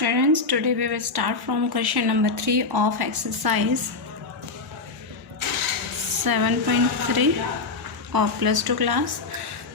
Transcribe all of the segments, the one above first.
Students, today we will start from question number 3 of exercise 7.3 of plus 2 class.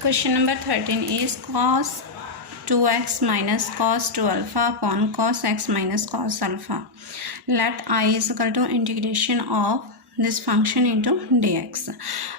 Question number 13 is cos 2x minus cos 2 alpha upon cos x minus cos alpha. Let I is equal to integration of this function into dx.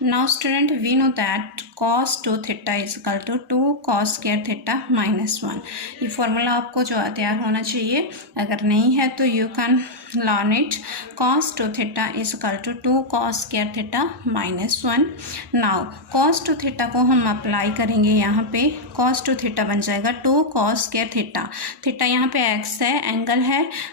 Now student, we know that cos 2 theta is equal to 2 cos square theta minus 1. ये formula आपको जो तैयार होना चाहिए, अगर नहीं है तो you can learn it. cos 2 theta is equal to 2 cos square theta minus 1. Now cos 2 theta को हम अप्लाई करेंगे यहाँ पे. cos 2 theta बन जाएगा 2 cos square theta. थीटा यहाँ पे x है, एंगल है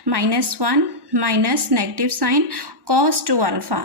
-1 minus negative sign cos 2 alpha.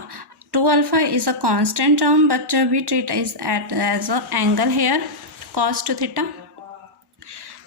2 alpha is a constant term, but we treat it as a angle here. Cos 2 theta,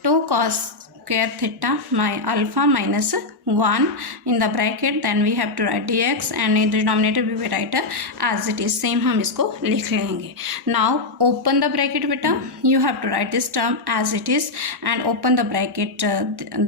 2 cos square theta my alpha minus 1 in the bracket. Then we have to write dx and in the denominator we will write as it is. Same हम इसको लिख लेंगे. Now open the bracket beta. You have to write this term as it is and open the bracket.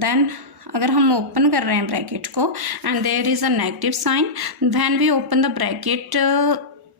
Then अगर हम open कर रहे हैं bracket को and there is a negative sign, when we open the bracket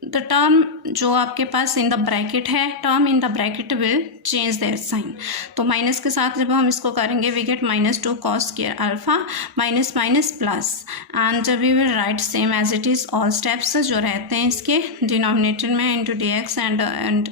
the term जो आपके पास in the bracket है, term in the bracket will change their sign. तो माइनस के साथ जब हम इसको करेंगे we get -2 cos square alpha minus minus plus and we will write same as it is all steps जो रहते हैं इसके डिनोमिनेटर में into dx and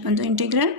the integral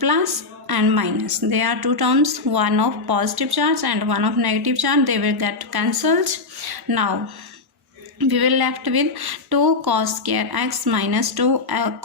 plus and minus. They are two terms, one of positive charge and one of negative charge. They will get cancelled. Now we will left with 2 cos square x minus 2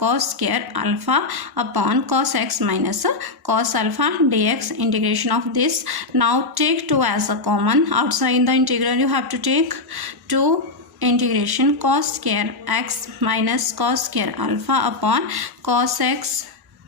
cos square alpha upon cos x minus cos alpha dx. Integration of this. Now take 2 as a common. Outside the integral you have to take 2 integration cos square x minus cos square alpha upon cos x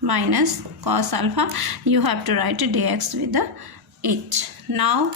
minus cos alpha. You have to write dx with it. Now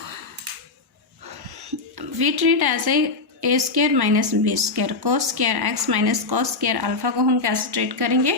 we treat as a square minus b square. cos square x minus cos square alpha को हम कैसे treat करेंगे?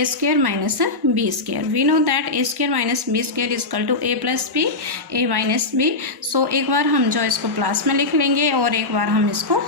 a square minus b square. We know that a square minus b square is equal to a plus b, a minus b. So एक बार हम जो इसको plus में लिख लेंगे और एक बार हम इसको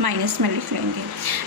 माइनस में लिख लेंगे.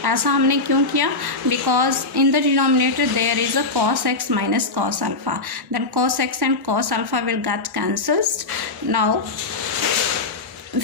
ऐसा हमने क्यों किया? Because in the denominator there is a cos x minus cos alpha. Then cos x and cos alpha will get cancelled. Now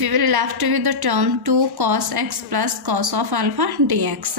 we will left with the term 2 cos x plus cos of alpha dx.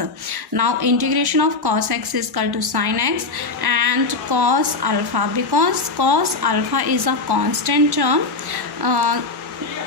Now integration of cos x is equal to sin x and cos alpha. Because cos alpha is a constant term,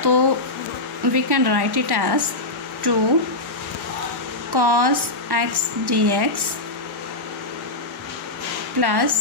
so we can write it as 2 cos x dx plus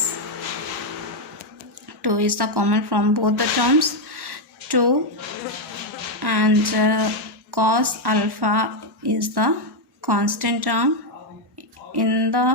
2 is the common from both the terms, 2 and cos alpha is the constant term. In the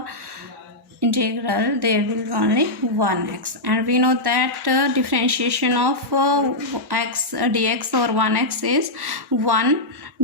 integral there will be only 1x and we know that differentiation of x dx or 1x is 1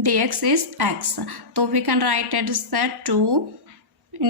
dx is x. So we can write it as that 2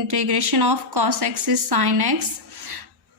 integration of cos x is sin x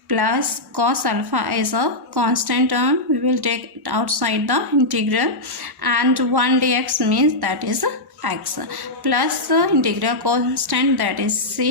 plus cos alpha is a constant term. We will take it outside the integral and 1 dx means that is x plus integral constant that is c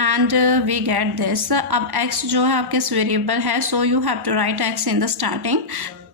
and we get this. अब x जो है आपके variable है, so you have to write x in the starting.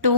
2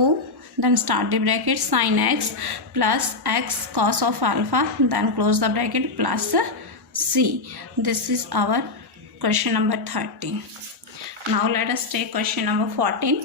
then start the bracket sin x plus x cos of alpha then close the bracket plus c. This is our question number 13. Now let us take question number 14.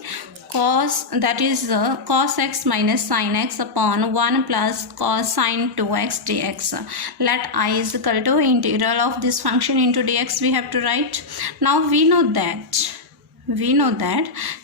Cos that is cos x minus sin x upon 1 plus cos sin 2x dx. Let I is equal to integral of this function into dx we have to write. Now we know that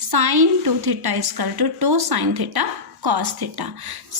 sin 2 theta is equal to 2 sin theta cos theta.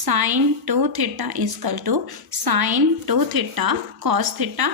Sin 2 theta is equal to sin 2 theta cos theta.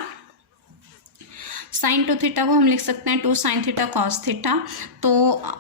Sine 2 theta को हम लिख सकते हैं 2 sine theta cos theta. तो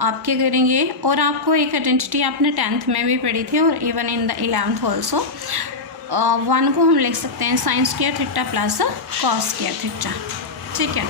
आप क्या करेंगे, और आपको एक आइडेंटिटी आपने 10th में भी पढ़ी थी और even in the 11th also. 1 को हम लिख सकते हैं sine square theta plus cos square theta. ठीक है.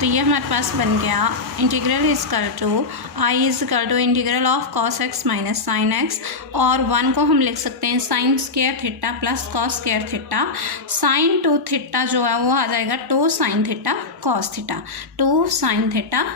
तो ये हमारे पास बन गया integral equal to I equal to integral of cos x minus sine x, और 1 को हम लिख सकते हैं sine square theta plus cos square theta. Sine 2 theta जो है वो आ जाएगा 2 sine theta cos theta, 2 sine theta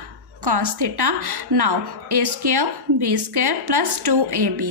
cos theta. Now a square b square plus 2ab,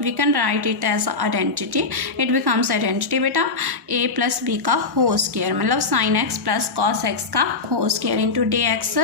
we can write it as identity. It becomes identity बेटा a plus b का whole square, मतलब sin x plus cos x का whole square into dx.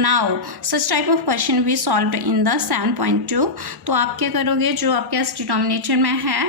Now such type of question we solved in the 7.2. तो आप क्या करोगे, जो आपके डिनोमिनेटर में है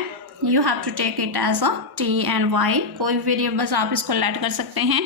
you have to take it as a t and y, कोई वेरिएबल्स आप इसको लेट कर सकते हैं.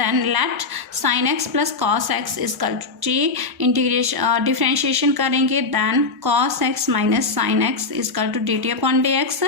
then let sin x plus cos x is equal to t, integration differentiation करेंगे, then cos x minus sin x is equal to dt upon dx,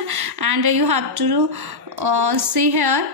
and you have to see here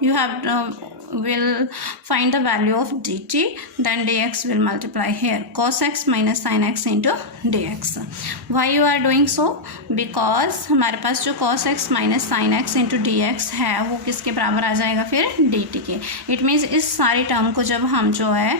you have will find the value of dt, then dx will multiply here cos x minus sin x into dx. why you are doing so? because हमारे पास जो cos x minus sin x into dx है वो किसके बराबर आ जाएगा फिर dt के. It means इस सारी टर्म को जब हम जो है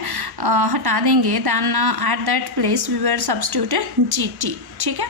हटा देंगे then at that place we will substitute gt, ठीक है.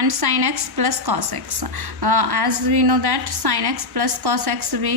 and sin x plus cos x, as we know that sin x plus cos x we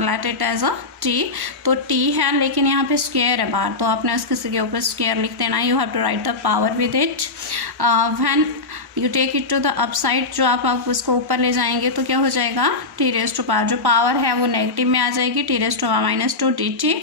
let it as a t, तो t है लेकिन यहाँ पे स्क्वायर है बाहर, तो आपने उसके के ऊपर स्क्वायर लिख देना. You have to write the power with it. When you take it to the upside, जो आप उसको ऊपर ले जाएंगे तो क्या हो जाएगा, टी रेज टू पावर, जो पावर है वो नेगेटिव में आ जाएगी, t raise to power minus 2 dt.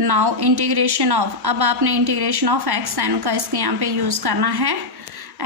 Now integration of, अब आपने इंटीग्रेशन ऑफ एक्स एन का इसके यहाँ पे यूज़ करना है,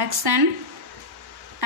x n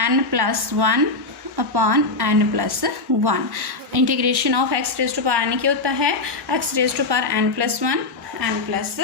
n plus 1 upon n plus 1. Integration of x raise to power क्या होता है, x raise to power n plus 1 n plus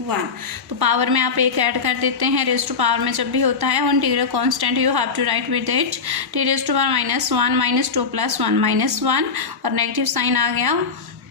1. तो पावर में आप एक ऐड कर देते हैं, रेज टू पावर में जब भी होता है integral constant you have to write with it, t raise to power minus 1 minus 2 plus 1 minus 1, और नेगेटिव साइन आ गया.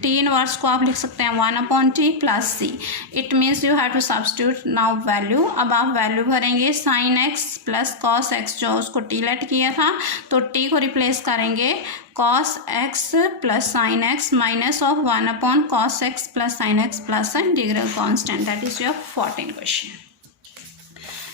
टी इनवर्स को आप लिख सकते हैं 1 upon t plus C. It means you have to substitute now value. अब आप value भरेंगे sine x plus cos x, जो उसको टी लेट किया था तो टी को रिप्लेस करेंगे cos x plus sine x minus of 1 upon cos x plus sine x plus integral constant. That is your 14th question.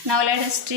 Now let us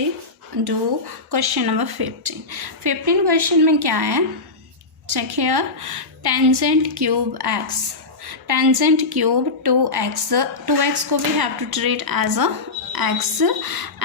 do question number 15. 15 question में क्या है, check here. tangent cube x, tangent cube 2x, 2x को we have to treat as a x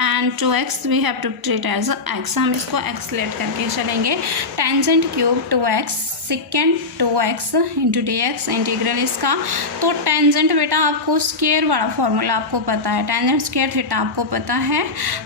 and 2x we have to treat as a x. हम इसको x late करके चलेंगे. tangent cube 2x second 2x into d x integral इसका. तो tangent बेटा आपको square वाला फॉर्मूला आपको पता है, टेंजेंट स्क्वायर थीटा आपको पता है,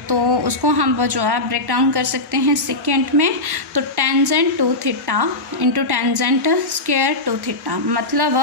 तो उसको हम जो है ब्रेक डाउन कर सकते हैं सेकेंड में. तो tangent 2 theta into tangent square 2 theta, मतलब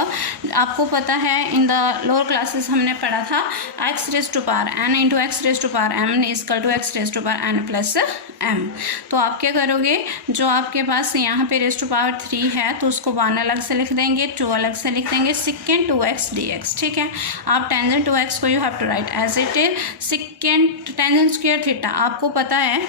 आपको पता है इन द लोअर क्लासेस हमने पढ़ा था x raise to power n into x raise to power m equal to x raise to power n plus m. तो आप क्या करोगे, जो आपके पास यहाँ पे रेज टू पावर 3 है तो उसको 1 अलग से लिख देंगे, 2 अलग से लिख देंगे, सेकेंड 2x dx. ठीक है, आप टेंजेंट 2x को you have to write as it is secant tangent square theta. आपको पता है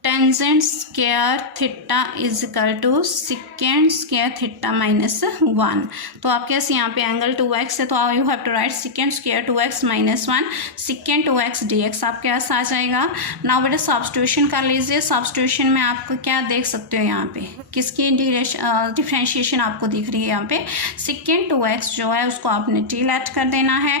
tangent square theta is equal to secant square theta minus 1. तो आपके पास यहाँ पे एंगल 2x है तो you have to write secant square 2x minus 1 secant 2x dx आपके पास आ जाएगा. नाउ बेटा सब्स्टिट्यूशन कर लीजिए. सब्स्टिट्यूशन में आपको क्या देख सकते हो, यहाँ पे किसकी डिफ्रेंशिएशन आपको दिख रही है, यहाँ पे सेकेंड 2x जो है उसको आपने टी लेट कर देना है.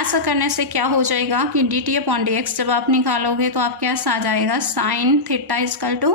ऐसा करने से क्या हो जाएगा कि dt अपॉन dx जब आप निकालोगे तो आपके पास आ जाएगा sine theta equal to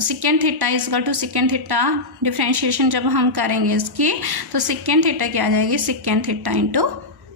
secant theta equal to secant theta. Differentiation जब हम करेंगे इसकी तो सेकेंड थीटा क्या आ जाएगी, second theta into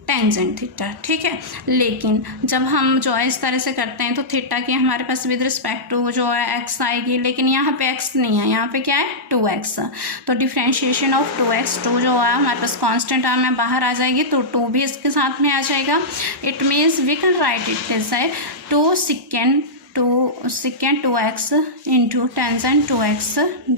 tangent theta. ठीक है, लेकिन जब हम जो है इस तरह से करते हैं तो थीटा की हमारे पास विद रिस्पेक्ट टू जो है एक्स आएगी, लेकिन यहाँ पे एक्स नहीं है, यहाँ पे क्या है 2x. तो डिफ्रेंशिएशन ऑफ 2x 2 जो है हमारे पास कांस्टेंट टर्म में बाहर आ जाएगी, तो 2 भी इसके साथ में आ जाएगा. It means we can write it this है 2 secant 2x into tangent 2x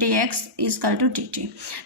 dx equal to dt.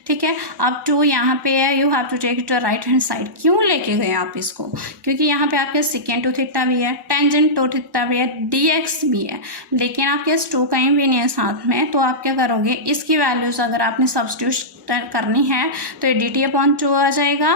ठीक है, अब 2 यहाँ पे है, you have to take it to right hand side. क्यों लेके गए आप इसको, क्योंकि यहाँ पे आपके सेकेंड 2 थीटा भी है, टेंजेंट 2 थीटा भी है, dx भी है, लेकिन आपके 2 कहीं भी नहीं है साथ में. तो आप क्या करोगे, इसकी वैल्यूज अगर आपने सब्स्टिट्यूट करनी है तो ये dt/2 आ जाएगा।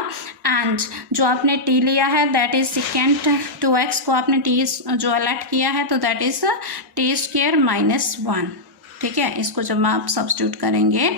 एंड जो आपने t लिया है दैट इज सेकेंड 2x को आपने t जो अलर्ट किया है तो दैट इज t² - 1। ठीक है, इसको जब आप सब्स्टिट्यूट करेंगे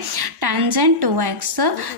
tangent 2x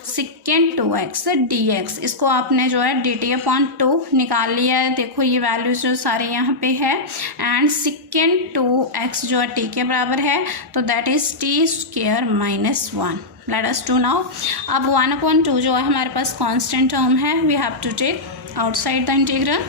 second 2x dx, इसको आपने जो है dt/2 निकाल लिया है। देखो ये वैल्यूज जो सारे यहाँ पे है एंड सेकेंड 2x जो है t के बराबर है तो that is t² - 1। Let us do now. अब 1/2 जो है हमारे पास कांस्टेंट टर्म है, we have to take outside the integral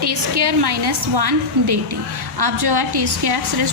t² - 1 dt। आप जो है t² x⁴n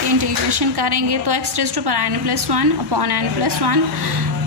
की इंटीग्रेशन करेंगे तो x⁴n + 1 upon n + 1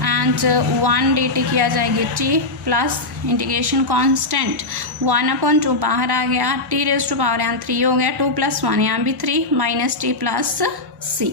and 1 dt किया जाएगी t प्लस इंटीग्रेशन कांस्टेंट 1/2 बाहर आ गया, t⁴n 3 हो गया, 2 + 1 यहाँ भी 3 - t प्लस c।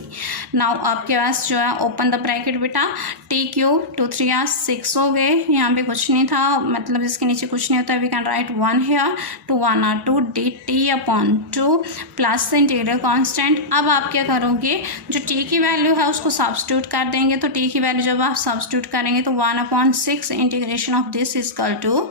नाउ आपके पास जो है ओपन द ब्रैकेट बेटा, t³ 2 3 6 हो गए, यहाँ पे कुछ नहीं था, मतलब इसके नीचे कुछ नहीं होता, we can write 1 here, 2 1 are 2 dt/2 plus integral constant. अब आप क्या करोगे, जो t की वैल्यू है उसको सब्स्टिट्यूट कर देंगे, तो t की वैल्यू जब आप सब्स्टिट्यूट करेंगे तो 1/6 integration of this is equal to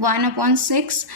1/6।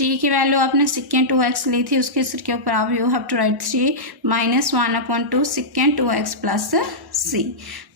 t की वैल्यू आपने सेकेंड 2x ली थी, उसके सिर के ऊपर आप you have to write 3 - 1/2 secant 2x plus c।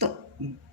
तो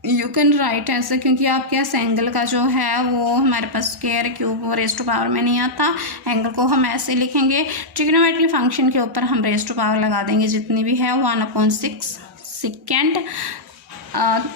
यू कैन राइट ऐसे, क्योंकि आपके पास एंगल का जो है वो हमारे पास square cube raise to power में नहीं आता, एंगल को हम ऐसे लिखेंगे, ट्रिग्नोमेट्री फंक्शन के ऊपर हम रेज़ टू पावर लगा देंगे जितनी भी है, 1/6 secant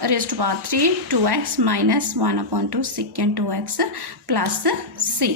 raise to power 3 2x - 1/2 secant 2x plus c।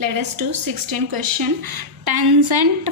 Let us do 16 question. Tangent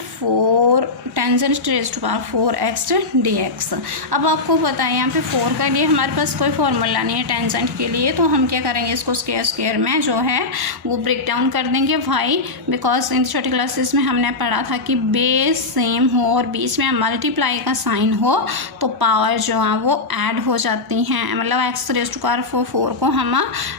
raise to power 4x dx। अब आपको पता है यहाँ पे 4 के लिए हमारे पास कोई फॉर्मूला नहीं है टेंजेंट के लिए, तो हम क्या करेंगे, इसको स्क्वायर में जो है वो ब्रेक डाउन कर देंगे। वाई, बिकॉज इन छोटी क्लासेस में हमने पढ़ा था कि बेस सेम हो और बीच में मल्टीप्लाई का साइन हो तो पावर जो है वो ऐड हो जाती हैं, मतलब x⁴ को हम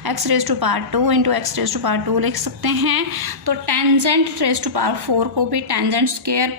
x⁴ 2 × x⁴ लिख सकते हैं। तो टेंजेंट रेज़ टू पावर 4 को भी tangent square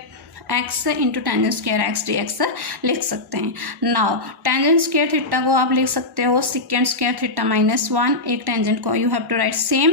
x into tangent square x dx लिख सकते हैं। नाउ टेंजेंट स्क्वायर थीटा को आप लिख सकते हो सेकेंड स्क्वायर थीटा -1, एक टेंजेंट को you have to write same.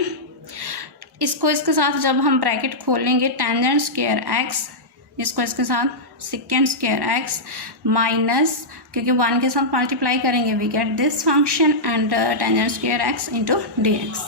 इसको इसके साथ जब हम ब्रैकेट खोलेंगे टेंजेंट स्क्वायर x, इसको इसके साथ सेकेंड स्क्वायर x माइनस, क्योंकि 1 के साथ मल्टीप्लाई करेंगे we get this function and tangent square x into dx।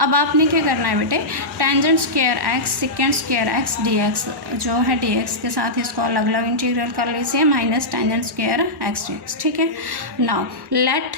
अब आपने क्या करना है बेटे, tangent square x secant square x dx जो है dx के साथ इसको अलग अलग इंटीग्रल कर लीजिए minus tangent square x dx। ठीक है, नाउ लेट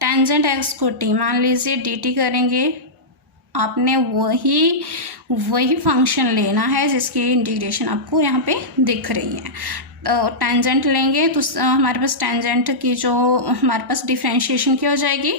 टेंजेंट x को t मान लीजिए, dt करेंगे, आपने वही फंक्शन लेना है जिसकी इंटीग्रेशन आपको यहाँ पे दिख रही है। टेंजेंट लेंगे तो हमारे पास टेंजेंट की जो हमारे पास डिफ्रेंशिएशन क्या हो जाएगी,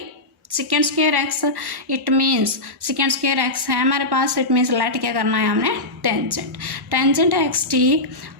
second square x, it means second square x है हमारे पास, इट मीन्स लेट क्या करना है हमने टेंजेंट x t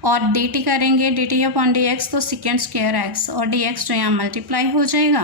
और dt करेंगे, dt/dx तो सेकेंड स्क्वायर x और dx जो यहाँ मल्टीप्लाई हो जाएगा,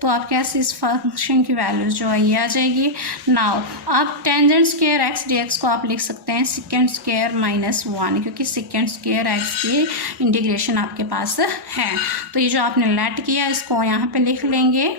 तो आपके पास इस फंक्शन की वैल्यू जो है ये आ जाएगी। नाउ आप टेंजेंट स्क्वायर x dx को आप लिख सकते हैं सेकेंड स्क्वायर -1, क्योंकि सेकेंड स्क्वायर x की इंटीग्रेशन आपके पास है। तो ये जो आपने लेट किया इसको यहाँ पे लिख लेंगे।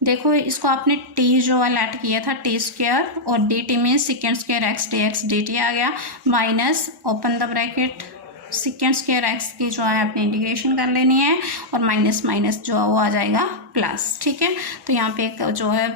देखो इसको आपने t जो है लेट किया था t² और dt में second square x dx dt आ गया, minus open the bracket second square x की जो है आपने इंटीग्रेशन कर लेनी है और माइनस माइनस जो है वो आ जाएगा प्लस। ठीक है, तो यहाँ पे एक जो है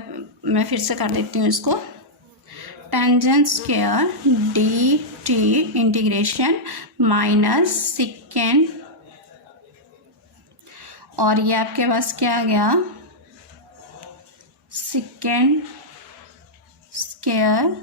मैं फिर से कर देती हूँ इसको, tangent square dt integration minus second, और ये आपके पास क्या आ गया, second square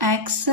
x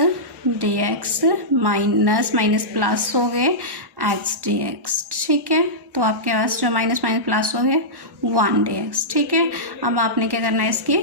dx minus minus plus हो गए x dx। ठीक है, तो आपके पास जो माइनस माइनस प्लस हो गए 1 dx। ठीक है, अब आपने क्या करना है, इसकी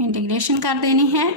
इंटीग्रेशन कर देनी है।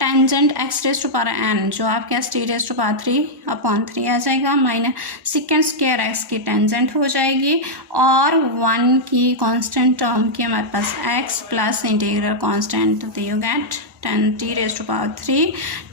टेंजेंट x⁴n जो आपके पास t⁴3/3 आ जाएगा, माइनस सेकेंड स्क्वायर x की टेंजेंट हो जाएगी और 1 की कांस्टेंट टर्म की हमारे पास x प्लस इंटीग्रल कांस्टेंट, तो you get 10 t raised to power 3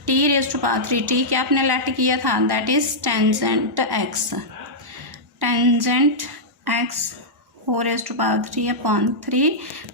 t raised to power 3 t क्या आपने लेट किया था, that is tangent x, tangent x 4 raised to power 3 upon 3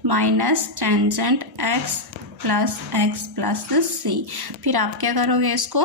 minus tangent x plus c। फिर आप क्या करोगे इसको,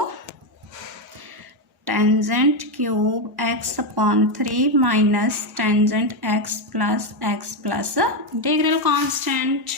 tangent cube x upon 3 minus tangent x plus integral constant.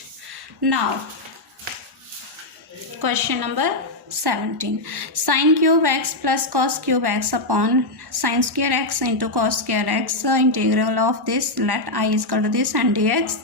Now question number 17, sine cube x plus cos cube x upon sine square x into cos square x integral of this let i is equal to this and dx।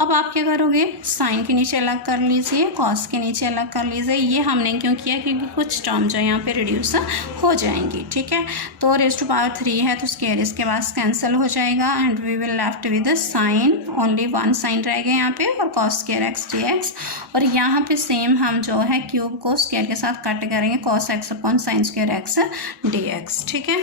अब आप क्या करोगे, sign के नीचे अलग कर लीजिए, cos के नीचे अलग कर लीजिए। ये हमने क्यों किया, क्योंकि कुछ टर्म जो यहाँ पे रिड्यूस हो जाएंगी, ठीक है। तो रेज़ टू पावर 3 है तो स्क्वायर इसके पास कैंसिल हो जाएगा and we will left with sine, only one sine रहेगा यहाँ पे, और कॉस स्क्वायर x dx। और यहाँ पे सेम हम जो है क्यूब को स्क्वायर के साथ कट करेंगे, cos x upon sine square x dx, ठीक है।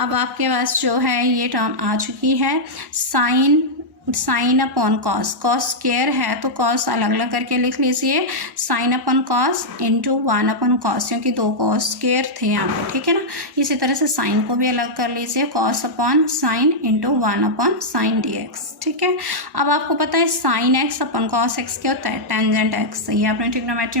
अब आपके पास जो है ये टर्म आ चुकी है, sine upon cos, cos square है तो कॉस अलग अलग करके लिख लीजिए, sine upon cos into 1 upon cos, क्योंकि 2 कॉस स्क्वायर थे यहाँ पे, ठीक है ना। इसी तरह से साइन को भी अलग कर लीजिए, cos upon sine into 1 upon sine dx, ठीक है। अब आपको पता है sine x upon cos x क्या होता है, टेंजेंट एक्स, ये आपने ट्रिग्नोमेट्री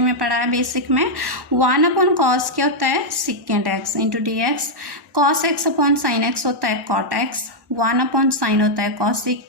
में पढ़ा है बेसिक में। 1 अपॉन कॉस क्या होता है, secant x into dx। Cos x upon sine x होता है कॉट एक्स, 1 अपॉन साइन होता है कॉसिक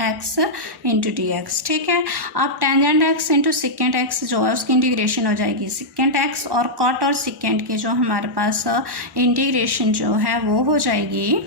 एक्स इंटू dx, ठीक है। अब tangent x into secant x जो है उसकी इंटीग्रेशन हो जाएगी सिकेंट एक्स, और कॉट और सिकेंट की जो हमारे पास इंटीग्रेशन जो है वो हो जाएगी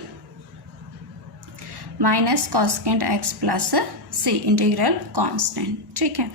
माइनस कॉसेकेंट एक्स प्लस सी इंटीग्रल कांस्टेंट, ठीक है।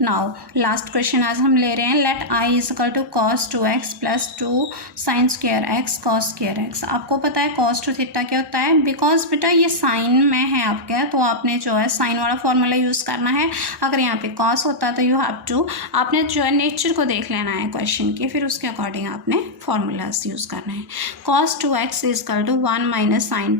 नाउ लास्ट क्वेश्चन आज हम ले रहे हैं, let I is equal to cos 2x plus 2 sine square x cos square x. आपको पता है कॉस टू थीटा क्या होता है, बिकॉज बेटा ये साइन में है आपके, तो आपने जो है साइन वाला फॉर्मूला यूज़ करना है। अगर यहाँ पे कॉस होता तो यू हैव टू, आपने जो है नेचर को देख लेना है क्वेश्चन के, फिर उसके अकॉर्डिंग आपने फॉर्मूलाज यूज़ करना है। Cos 2x is equal to 1 minus sine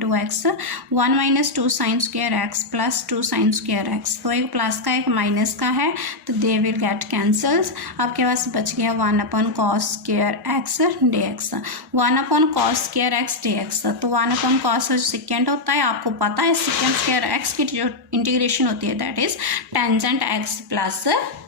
2x, 1 minus 2 sine square x plus 2 sine square x. तो एक प्लस का एक माइनस का है तो दे विल गेट कैंसल्स। आपके पास बच गया 1 upon cos square x dx, 1 upon cos square x dx। तो 1 अपॉन कॉस सेकेंड होता है, आपको पता है सेकेंड स्क्वायर एक्स की जो इंटीग्रेशन होती है that is tangent x plus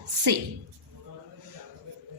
c.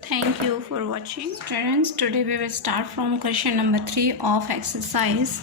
Thank you for watching students. Today we will start from question number 3 of exercise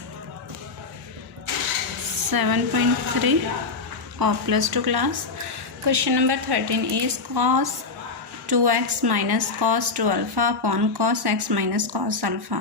7.3 of plus 2 class. Question number 13 is cos 2x minus cos 2 alpha upon cos x minus cos alpha.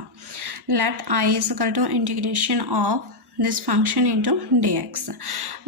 Let I is equal to integration of this function into dx.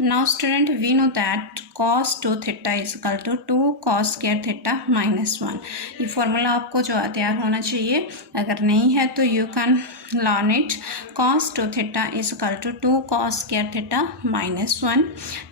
Now student, we know that cos 2 theta is equal to 2 cos square theta minus 1. ये formula आपको जो तैयार होना चाहिए, अगर नहीं है तो you can learn it. cos 2 theta is equal to 2 cos square theta minus 1.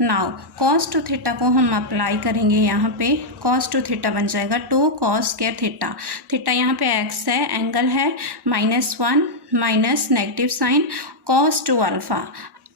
Now cos 2 theta को हम अप्लाई करेंगे यहाँ पे, cos 2 theta बन जाएगा 2 cos square theta, थीटा यहाँ पे x है, एंगल है -1 minus negative sign cos 2 alpha.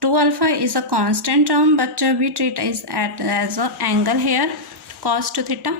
2 alpha is a constant term but we treat it as a angle here. Cos 2 theta,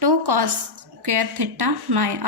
2 cos square theta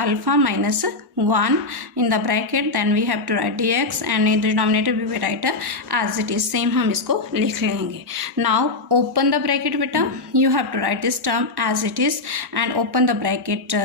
alpha minus 1 in the bracket, then we have to write dx and in the denominator we will write as it is, same हम इसको लिख लेंगे. Now open the bracket beta, you have to write this term as it is and open the bracket.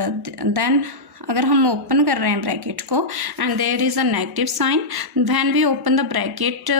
Then अगर हम open कर रहे हैं bracket को and there is a negative sign, when we open the bracket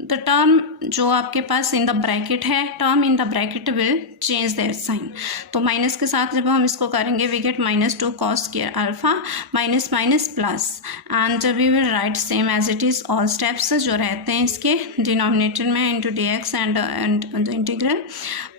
the term जो आपके पास in the bracket है, term in the bracket will change their sign. तो माइनस के साथ जब हम इसको करेंगे we get -2 cos square alpha minus minus plus and we will write same as it is all steps जो रहते हैं इसके डिनोमिनेटर में into dx and the integral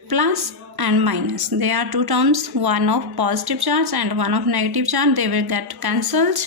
plus and minus. They are two terms, one of positive charge and one of negative charge. They will get cancelled.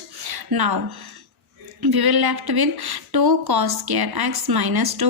Now we will left with 2 cos square x minus 2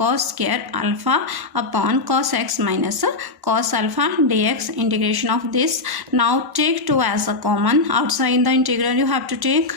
cos square alpha upon cos x minus cos alpha dx. Integration of this. Now take 2 as a common. Outside the integral you have to take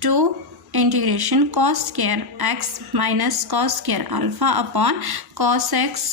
2 integration cos square x minus cos square alpha upon cos x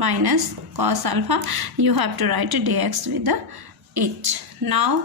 minus cos alpha. You have to write dx with the it. Now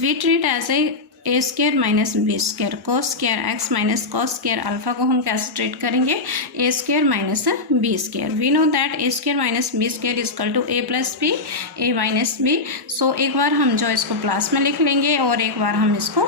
we treat as a square minus b square, cos square x minus cos square alpha को हम कैसे treat करेंगे, a square minus b square. We know that a square minus b square is equal to a plus b, a minus b. So एक बार हम जो इसको plus में लिख लेंगे और एक बार हम इसको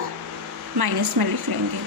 माइनस में लिख लेंगे.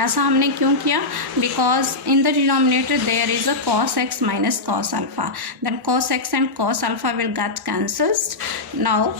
ऐसा हमने क्यों किया, because in the denominator there is a cos x minus cos alpha, then cos x and cos alpha will get cancelled. Now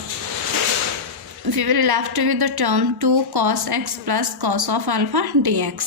we will left with the term 2 cos x plus cos of alpha dx.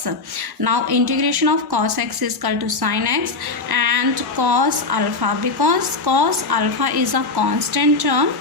Now integration of cos x is equal to sin x and cos alpha, because cos alpha is a constant term,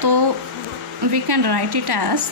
so we can write it as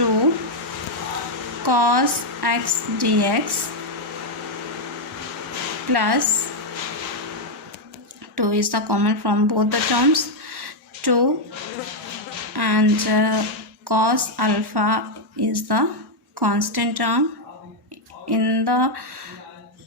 2 cos x dx plus 2 is the common from both the terms, 2 and cos alpha is the constant term. In the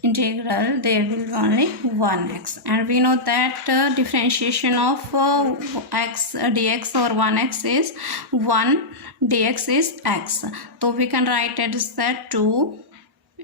integral there will be only 1x, and we know that differentiation of x dx or 1x is 1 dx is x. So we can write it as that 2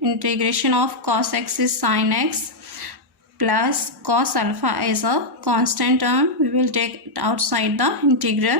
integration of cos x is sin x plus cos alpha is a constant term, we will take it outside the integral,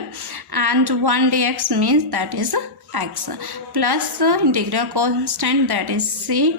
and 1 dx means that is x plus integral constant that is c,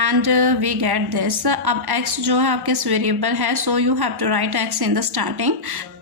and we get this. अब x जो है आपके variable है, so you have to write x in the starting,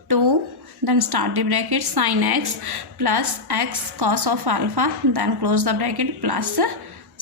2 then start the bracket sin x plus x cos of alpha, then close the bracket plus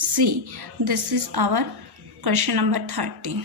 c. This is our question number 13.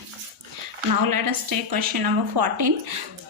Now let us take question number 14.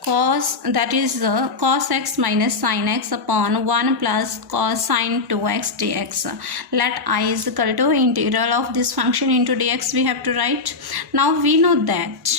Cos, that is cos x minus sin x upon 1 plus cos sin 2x dx. Let I is equal to integral of this function into dx we have to write. Now we know that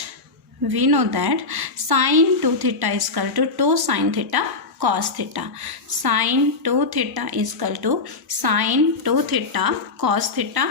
sin 2 theta is equal to 2 sin theta cos theta. Sin 2 theta is equal to sin 2 theta cos theta.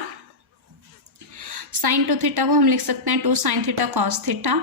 Sine 2 theta को हम लिख सकते हैं 2 sine theta cos theta.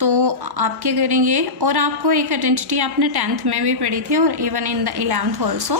तो आप क्या करेंगे, और आपको एक आइडेंटिटी आपने 10th में भी पढ़ी थी और even in the 11th also,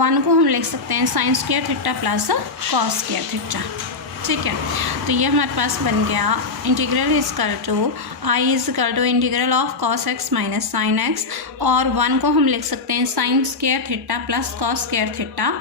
1 को हम लिख सकते हैं sine square theta plus cos square theta. ठीक है, तो ये हमारे पास बन गया integral is equal to I is equal to integral of cos x minus sine x, और 1 को हम लिख सकते हैं sine square theta plus cos square theta.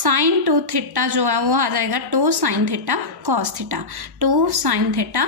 Sine 2 theta जो है वो आ जाएगा 2 sine theta cos theta, 2 sine theta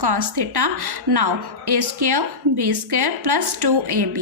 cos theta. Now a square B square plus 2ab,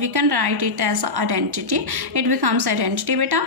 we can write it as identity. It becomes identity बेटा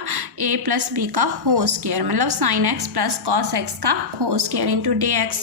a plus b का whole square, मतलब sin x plus cos x का whole square into dx.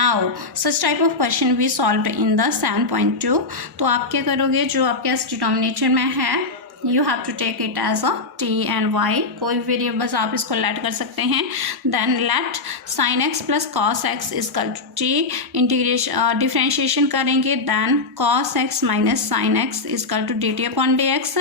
Now such type of question we solved in the 7.2. तो आप क्या करोगे, जो आपके डिनोमिनेटर में है you have to take it as a t and y, कोई वेरिएबल्स आप इसको लेट कर सकते हैं. then let sin x plus cos x is equal to t, integration differentiation करेंगे, then cos x minus sin x is equal to dt upon dx,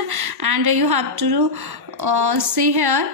and you have to see here,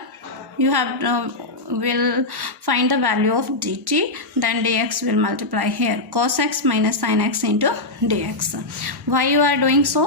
you have will find the value of dt, then dx will multiply here cos x minus sin x into dx. why you are doing so,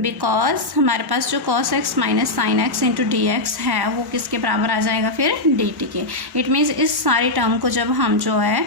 because हमारे पास जो cos x minus sin x into dx है वो किसके बराबर आ जाएगा फिर dt के. It means इस सारी टर्म को जब हम जो है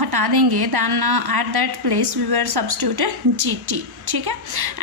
हटा देंगे, then at that place we will substitute gt. ठीक है,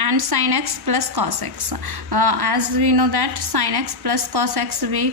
and sin x plus cos x, as we know that sin x plus cos x we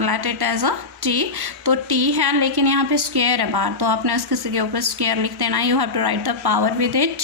let it as a t. तो t है लेकिन यहाँ पे स्क्वायर है बाहर, तो आपने उसके के ऊपर स्क्वायर लिख देना. You have to write the power with it.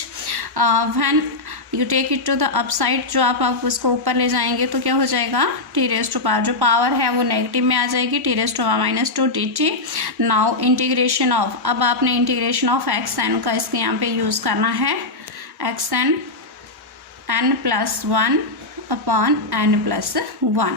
When you take it to the upside, जो आप उसको ऊपर ले जाएंगे तो क्या हो जाएगा, टी रेज टू पावर, जो पावर है वो नेगेटिव में आ जाएगी, t raise to power minus 2 dt. Now integration of, अब आपने इंटीग्रेशन ऑफ एक्स एन का इसके यहाँ पे यूज़ करना है, x n n plus 1 upon n plus 1.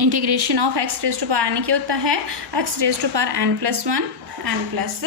Integration of x raise to power क्या होता है, x raise to power n plus 1 n plus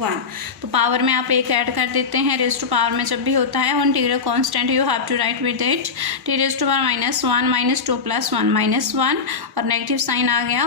1. तो पावर में आप एक ऐड कर देते हैं, रेज टू पावर में जब भी होता है और integral constant you have to write with it, t raise to power minus 1 minus 2 plus 1 minus 1, और नेगेटिव साइन आ गया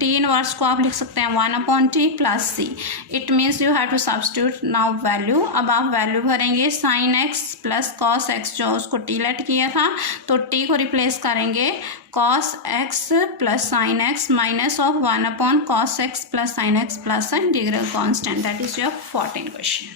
टी इनवर्स को आप लिख सकते हैं 1/t plus C. It means you have to substitute now value. अब आप value भरेंगे sine x plus cos x, जो उसको टी लेट किया था तो टी को रिप्लेस करेंगे cos x plus sine x minus of 1/cos x plus sine x plus integral constant. That is your 14 question.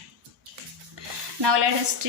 Now let us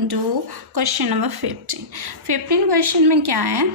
do question number 15। 15 question में क्या है,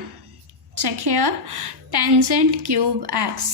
check here, tangent cube x,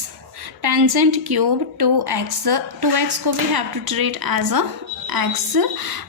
tangent cube 2x, 2x को we have to treat as a x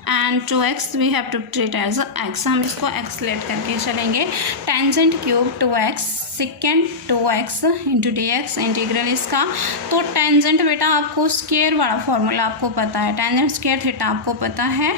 and 2x we have to treat as a x। हम इसको x late करके चलेंगे। Tangent cube 2x second 2x into d x integral इसका। तो tangent बेटा आपको square वाला फॉर्मूला आपको पता है, टेंजेंट स्क्वायर थीटा आपको पता है,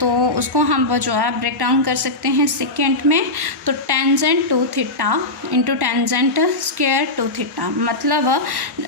तो उसको हम जो है ब्रेक डाउन कर सकते हैं सेकेंड में। तो tangent 2 theta into tangent square 2 theta, मतलब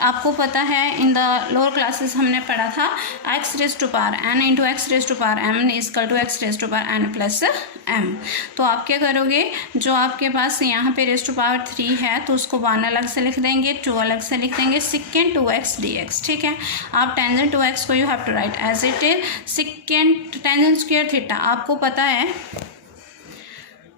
आपको पता है इन द लोअर क्लासेस हमने पढ़ा था x raise to power n into x raise to power m equal to x raise to power n plus m। तो आप क्या करोगे, जो आपके पास यहाँ पे रेज टू पावर 3 है तो उसको 1 अलग से लिख देंगे, 2 अलग से लिख देंगे, सेकेंड 2x dx। ठीक है, आप टेंजेंट 2x को you have to write as it is secant tangent square theta. आपको पता है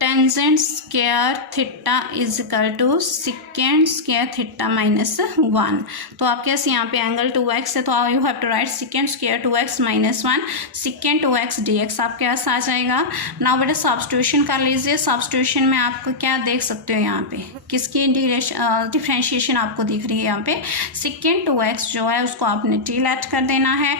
tangent square theta is equal to secant square theta minus 1। तो आपके पास यहाँ पे एंगल 2x है तो you have to write secant square 2x minus 1 secant 2x dx आपके पास आ जाएगा। नाउ बेटा सब्स्टिट्यूशन कर लीजिए। सब्स्टिट्यूशन में आपको क्या देख सकते हो, यहाँ पे किसकी डिफ्रेंशिएशन आपको दिख रही है, यहाँ पे सेकेंड 2x जो है उसको आपने टी लेट कर देना है।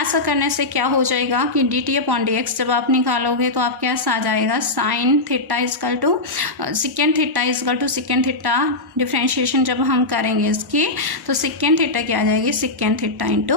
ऐसा करने से क्या हो जाएगा कि dt/dx जब आप निकालोगे तो आपके पास आ जाएगा sine theta equal to secant theta equal to secant theta. Differentiation जब हम करेंगे इसकी तो सेकेंड थीटा क्या आ जाएगी, second theta into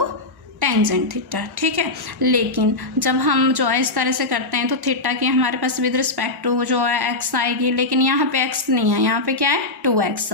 tangent theta. ठीक है, लेकिन जब हम जो है इस तरह से करते हैं तो थीटा की हमारे पास विद रिस्पेक्ट टू जो है x आएगी, लेकिन यहाँ पे x नहीं है, यहाँ पे क्या है 2x।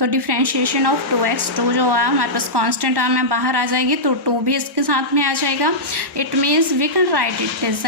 तो डिफ्रेंशिएशन ऑफ 2x 2 जो है हमारे पास कांस्टेंट टर्म में बाहर आ जाएगी, तो 2 भी इसके साथ में आ जाएगा। It means we can write it as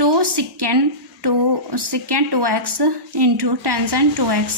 2 secant 2x into tangent 2x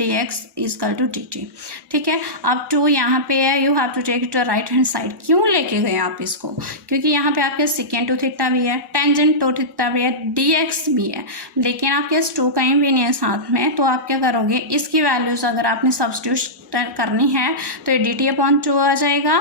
dx equal to dt। ठीक है, अब 2 यहाँ पे है, you have to take it to right hand side. क्यों लेके गए आप इसको, क्योंकि यहाँ पे आपके सेकेंड 2 थीटा भी है, टेंजेंट 2 थीटा भी है, dx भी है, लेकिन आपके 2 कहीं भी नहीं है साथ में। तो आप क्या करोगे, इसकी वैल्यूज अगर आपने सब्स्टिट्यूट करनी है तो ये dt/2 आ जाएगा।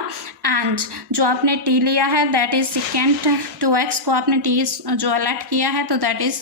एंड जो आपने t लिया है दैट इज सेकेंड 2x को आपने t जो अलर्ट किया है तो that is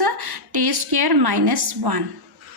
t square minus 1।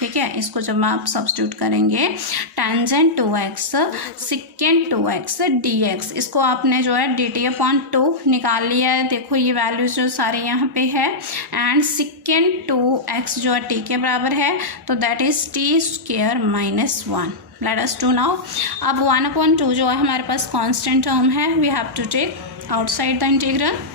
ठीक है, इसको जब आप सब्स्टिट्यूट करेंगे tangent 2x second 2x dx, इसको आपने जो है dt/2 निकाल लिया है। देखो ये वैल्यूज जो सारे यहाँ पे है, एंड सेकेंड 2x जो है t के बराबर है तो that is t square minus 1। Let us do now. अब 1/2 जो है हमारे पास कांस्टेंट टर्म है, we have to take outside the integral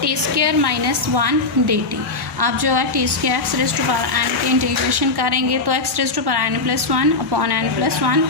t square minus 1 dt। आप जो है t square x raise to power n की इंटीग्रेशन करेंगे तो x raise to power n plus 1 upon n plus 1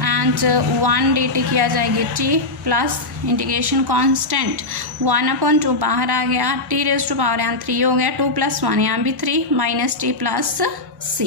and 1 dt की आ जाएगी t plus integration constant 1/2 बाहर आ गया, t raise to power n 3 हो गया, 2 प्लस 1 यहाँ भी 3 minus t plus c।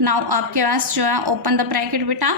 Now आपके पास जो है ओपन द ब्रैकेट बेटा,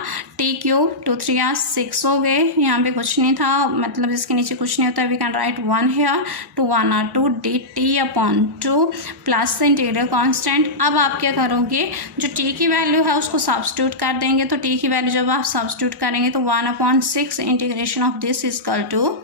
t क्यूब 2 3 6 हो गए, यहाँ पे कुछ नहीं था, मतलब इसके नीचे कुछ नहीं होता, we can write 1 here two 1/2 dt/2 plus integral constant. अब आप क्या करोगे, जो t की वैल्यू है उसको सब्स्टिट्यूट कर देंगे। तो t की वैल्यू जब आप सब्स्टिट्यूट करेंगे तो 1/6 integration of this equal to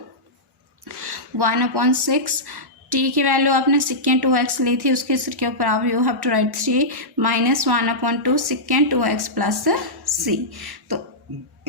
1/6। t की वैल्यू आपने सेकेंड 2x ली थी, उसके सिर के ऊपर आप you have to write 3 minus 1/2 secant 2x plus c। तो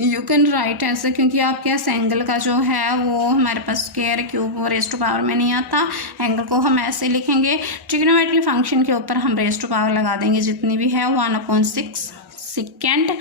यू कैन राइट ऐसे, क्योंकि आपके पास एंगल का जो है वो हमारे पास स्क्वायर क्यूब वो रेज टू पावर में नहीं आता, एंगल को हम ऐसे लिखेंगे। ट्रिग्नोमेट्री फंक्शन के ऊपर हम रेज टू पावर लगा देंगे जितनी भी है, 1/6 secant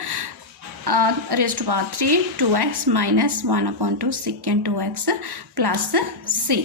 raise to power 3 2x minus 1/2 secant 2x plus c।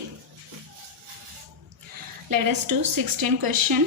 Let us do 16 question.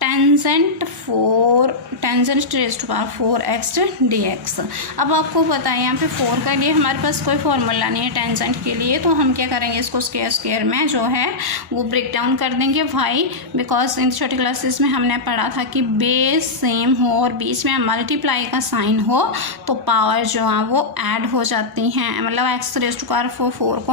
Tangent 4 4 tangent raise to power 4x dx। अब आपको पता है यहाँ पे 4 के लिए हमारे पास कोई फॉर्मूला नहीं है टेंजेंट के लिए, तो हम क्या करेंगे, इसको स्क्वायर में जो है वो ब्रेक डाउन कर देंगे। वाई? बिकॉज इन छोटी क्लासेस में हमने पढ़ा था कि बेस सेम हो और बीच में मल्टीप्लाई का साइन हो तो पावर जो है वो ऐड हो जाती हैं। मतलब एक्स रेज़ टू पावर 4 को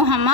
हम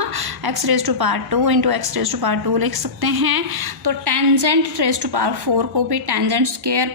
x raise to power 2 into x raise to power 2 लिख सकते हैं। तो टेंजेंट रेज़ टू पावर 4 को भी tangent square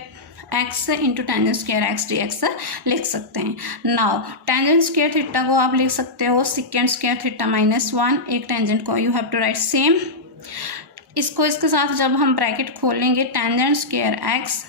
x into tangent square x d x लिख सकते हैं। नाउ टेंजेंट स्क्वायर थीटा को आप लिख सकते हो सेकेंड स्क्वायर थीटा -1। एक टेंजेंट को you have to write same. इसको इसके साथ जब हम ब्रैकेट खोलेंगे टेंजेंट स्क्वायर एक्स,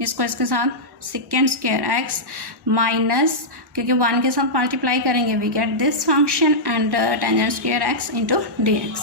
इसको इसके साथ सेकेंड स्क्वायर एक्स माइनस, क्योंकि 1 के साथ मल्टीप्लाई करेंगे we get this function and tangent square x into d x.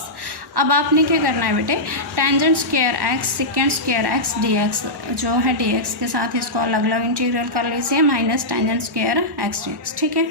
अब आपने क्या करना है बेटे, tangent square x secant square x d x जो है डी एक्स के साथ इसको अलग अलग इंटीग्रल कर लीजिए minus tangent square x d x. ठीक है।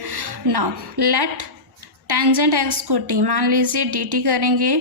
नाउ लेट टेंजेंट एक्स को टी मान लीजिए, डी टी करेंगे।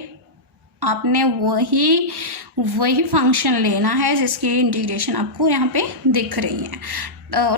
आपने वही फंक्शन लेना है जिसकी इंटीग्रेशन आपको यहाँ पे दिख रही है।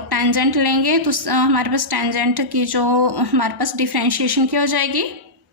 टेंजेंट लेंगे तो हमारे पास टेंजेंट की जो हमारे पास डिफ्रेंशिएशन क्या हो जाएगी,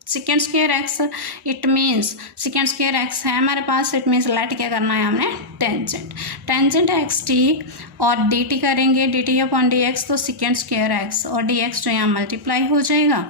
second square x. It means second square x है हमारे पास, इट मीन्स लेट क्या करना है हमने, टेंजेंट एक्स टी और डी टी करेंगे, D T upon D x, तो सेकेंड स्क्वायर एक्स और डी एक्स जो यहाँ मल्टीप्लाई हो जाएगा।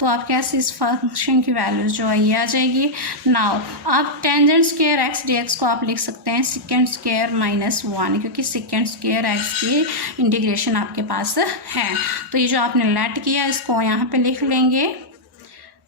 तो आपके पास इस फंक्शन की वैल्यू जो है ये आ जाएगी। नाउ आप tangent square x d x को आप लिख सकते हैं सेकेंड स्क्वायर -1, क्योंकि सेकेंड स्क्वायर एक्स की इंटीग्रेशन आपके पास है। तो ये जो आपने लेट किया इसको यहाँ पे लिख लेंगे।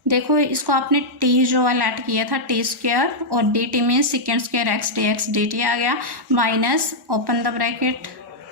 देखो इसको आपने टी जो है लेट किया था टी स्क्वायर और डी टी में second square x d x d t आ गया minus open the bracket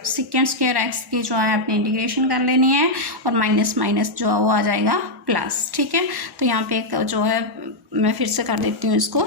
second square x की जो है आपने इंटीग्रेशन कर लेनी है और माइनस माइनस जो है वो आ जाएगा प्लस। ठीक है। तो यहाँ पे एक जो है मैं फिर से कर देती हूँ इसको,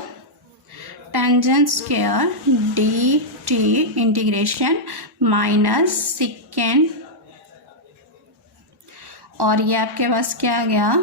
tangent square D T integration minus second और ये आपके पास क्या आ गया,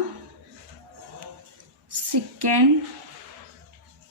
second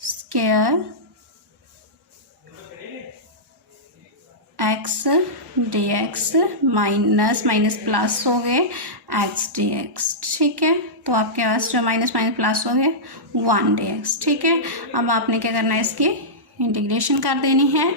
square x d x minus minus plus हो गए एक्स डी एक्स। ठीक है। तो आपके पास जो माइनस माइनस प्लस हो गए 1 डी एक्स। ठीक है। अब आपने क्या करना है, इसकी इंटीग्रेशन कर देनी है।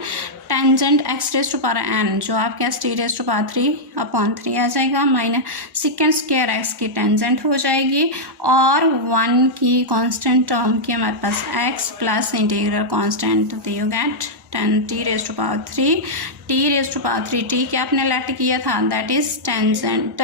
Tangent x raise to power n जो आपके पास टी रेज़ टू पावर 3/3 आ जाएगा माइनस सेकेंड स्क्वायर एक्स की टेंजेंट हो जाएगी और 1 की कांस्टेंट टर्म की हमारे पास एक्स प्लस इंटीग्रल कांस्टेंट, तो you get 10 t raise to power 3 t raise to power 3 t क्या आपने लेट किया था, that is tangent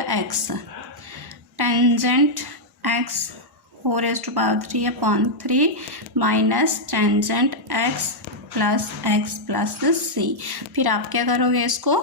x four raise to power 3/3 minus tangent x plus c. फिर आप क्या करोगे, इसको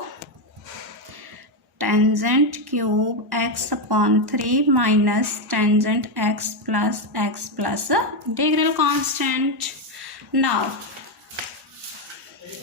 tangent cube x/3 minus tangent x plus integral constant. Now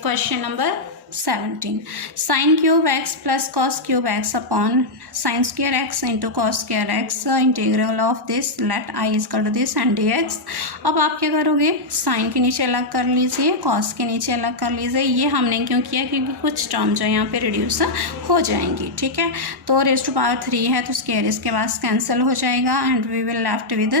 question number 17, sine cube x plus cos cube x upon sine square x into cos square x integral of this let I is equal to this and d x. अब आप क्या करोगे, sign के नीचे अलग कर लीजिए, cos के नीचे अलग कर लीजिए। ये हमने क्यों किया, क्योंकि कुछ टर्म जो यहाँ पे रिड्यूस हो जाएंगी। ठीक है। तो रेज़ टू पावर 3 है तो स्क्वायर इसके बाद कैंसिल हो जाएगा and we will left with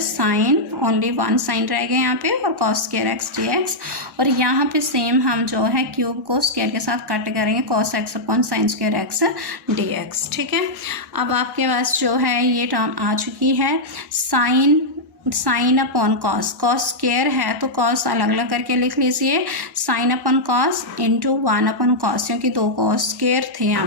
sine, only 1 sine रहेगा यहाँ पे और cos square x d x. और यहाँ पे सेम हम जो है क्यूब को स्क्वायर के साथ कट करेंगे cos x upon sine square x d x. ठीक है। अब आपके पास जो है ये टर्म आ चुकी है, sine upon cos, cos square है तो कॉस अलग अलग करके लिख लीजिए, sine upon cos into 1 upon cos, क्योंकि 2 कॉस स्क्वायर थे यहाँ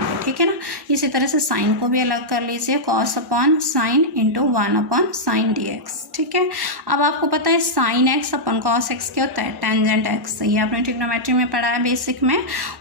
पे। ठीक है ना। इसी तरह से साइन को भी अलग कर लीजिए, cos upon sine into 1 upon sine D x. ठीक है। अब आपको पता है sine x upon cos x क्या होता है, टेंजेंट एक्स। ये आपने ट्रिग्नोमेट्री में पढ़ा है बेसिक में।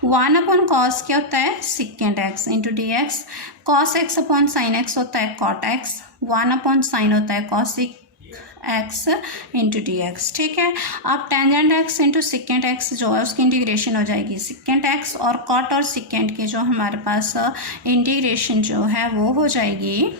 1 अपॉन कॉस क्या होता है, second x into d x. Cos x upon sine x होता है कॉट एक्स, 1 अपॉन साइन होता है cosec x into d x. ठीक है। अब tangent x into second x जो है उसकी इंटीग्रेशन हो जाएगी सेकेंड एक्स और कॉट और सेकेंड की जो हमारे पास इंटीग्रेशन जो है वो हो जाएगी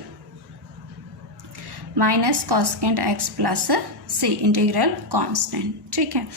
माइनस कॉसेकेंट एक्स प्लस सी इंटीग्रल कांस्टेंट। ठीक है,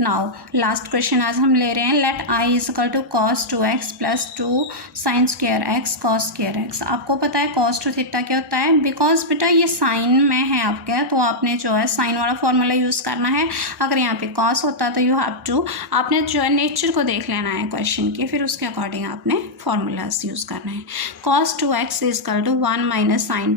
नाउ लास्ट क्वेश्चन आज हम ले रहे हैं, let I is equal to cos 2x plus 2 sine square x cos square x. आपको पता है कॉस टू थीटा क्या होता है, बिकॉज बेटा ये साइन में है आपके, तो आपने जो है साइन वाला फॉर्मूला यूज़ करना है। अगर यहाँ पे कॉस होता तो यू हैव टू, आपने जो है नेचर को देख लेना है क्वेश्चन के, फिर उसके अकॉर्डिंग आपने फॉर्मूलाज यूज़ करना है। Cos 2x is equal to 1 minus sine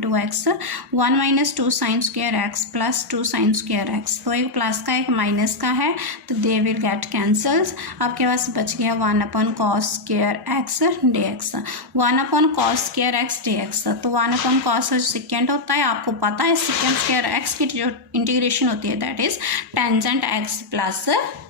2x, 1 minus 2 sine square x plus 2 sine square x. तो एक प्लस का एक माइनस का है, तो दे विल गेट कैंसल्स। आपके पास बच गया 1 upon cos square x d x, 1 upon cos square x d x. तो 1 अपॉन कॉस सेकेंड होता है, आपको पता है सेकेंड स्क्वायर एक्स की जो इंटीग्रेशन होती है that is tangent x plus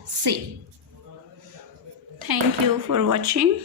c. Thank you for watching.